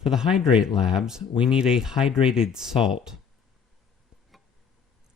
For the hydrate labs, we need a hydrated salt.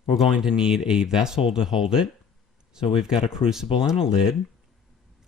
We're going to need a vessel to hold it. So we've got a crucible and a lid.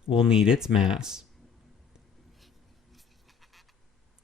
We'll need its mass.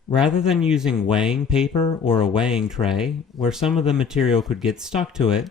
Rather than using weighing paper or a weighing tray, where some of the material could get stuck to it,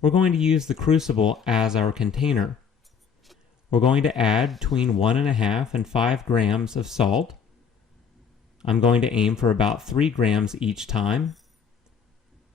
we're going to use the crucible as our container. We're going to add between 1.5 and 5 grams of salt. I'm going to aim for about 3 grams each time.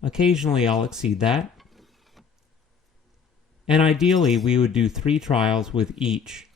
Occasionally I'll exceed that. And ideally we would do 3 trials with each.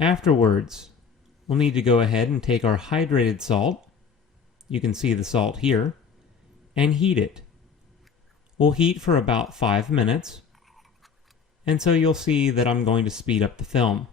Afterwards, we'll need to go ahead and take our hydrated salt, you can see the salt here, and heat it. We'll heat for about 5 minutes, and so you'll see that I'm going to speed up the film.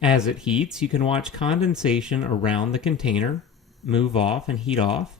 As it heats, you can watch condensation around the container move off and heat off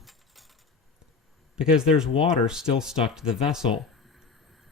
because there's water still stuck to the vessel.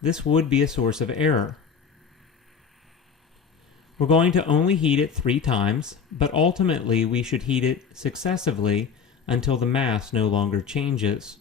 This would be a source of error. We're going to only heat it 3 times, but ultimately we should heat it successively until the mass no longer changes.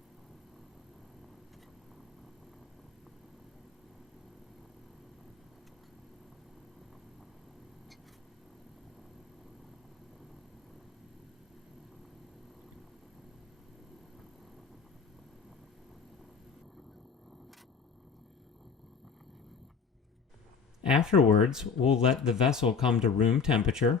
Afterwards, we'll let the vessel come to room temperature,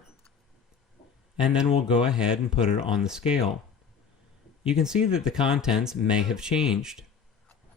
and then we'll go ahead and put it on the scale. You can see that the contents may have changed,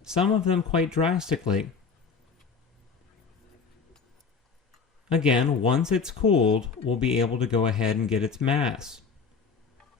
some of them quite drastically. Again, once it's cooled, we'll be able to go ahead and get its mass.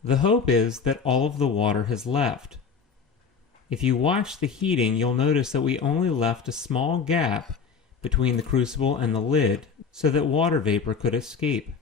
The hope is that all of the water has left. If you watch the heating, you'll notice that we only left a small gap between the crucible and the lid so that water vapor could escape.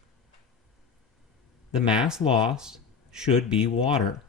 The mass lost should be water.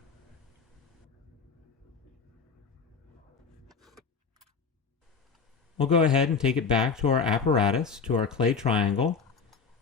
We'll go ahead and take it back to our apparatus, to our clay triangle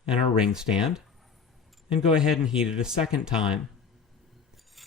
and our ring stand, and go ahead and heat it a second time.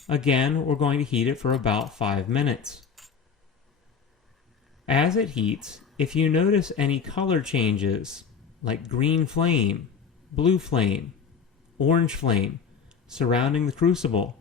Again, we're going to heat it for about 5 minutes. As it heats, if you notice any color changes, like green flame, blue flame, orange flame, surrounding the crucible,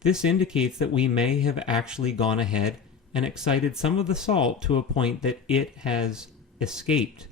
this indicates that we may have actually gone ahead and excited some of the salt to a point that it has escaped.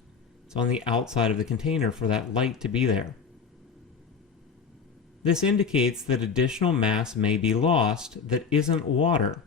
It's on the outside of the container for that light to be there. This indicates that additional mass may be lost that isn't water.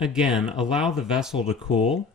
Again, allow the vessel to cool,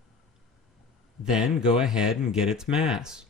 then go ahead and get its mass.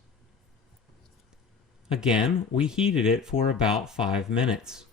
Again, we heated it for about 5 minutes.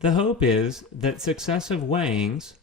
The hope is that successive weighings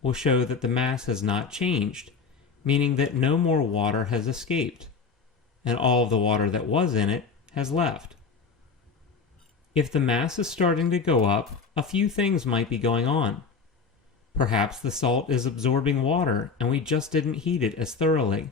will show that the mass has not changed, meaning that no more water has escaped, and all of the water that was in it has left. If the mass is starting to go up, a few things might be going on. Perhaps the salt is absorbing water and we just didn't heat it as thoroughly.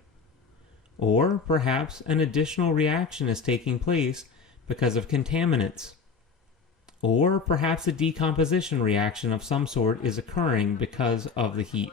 Or perhaps an additional reaction is taking place because of contaminants. Or perhaps a decomposition reaction of some sort is occurring because of the heat.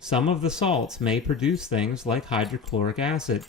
Some of the salts may produce things like hydrochloric acid.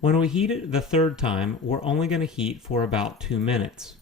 When we heat it the third time, we're only going to heat for about 2 minutes.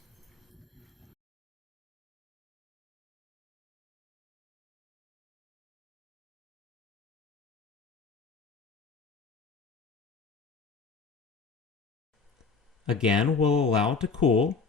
Again, we'll allow it to cool,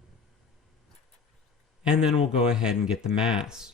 and then we'll go ahead and get the mass.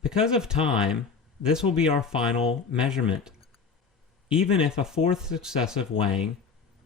Because of time, this will be our final measurement, even if a fourth successive weighing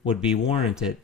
would be warranted.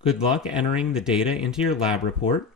Good luck entering the data into your lab report,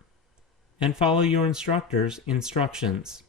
and follow your instructor's instructions.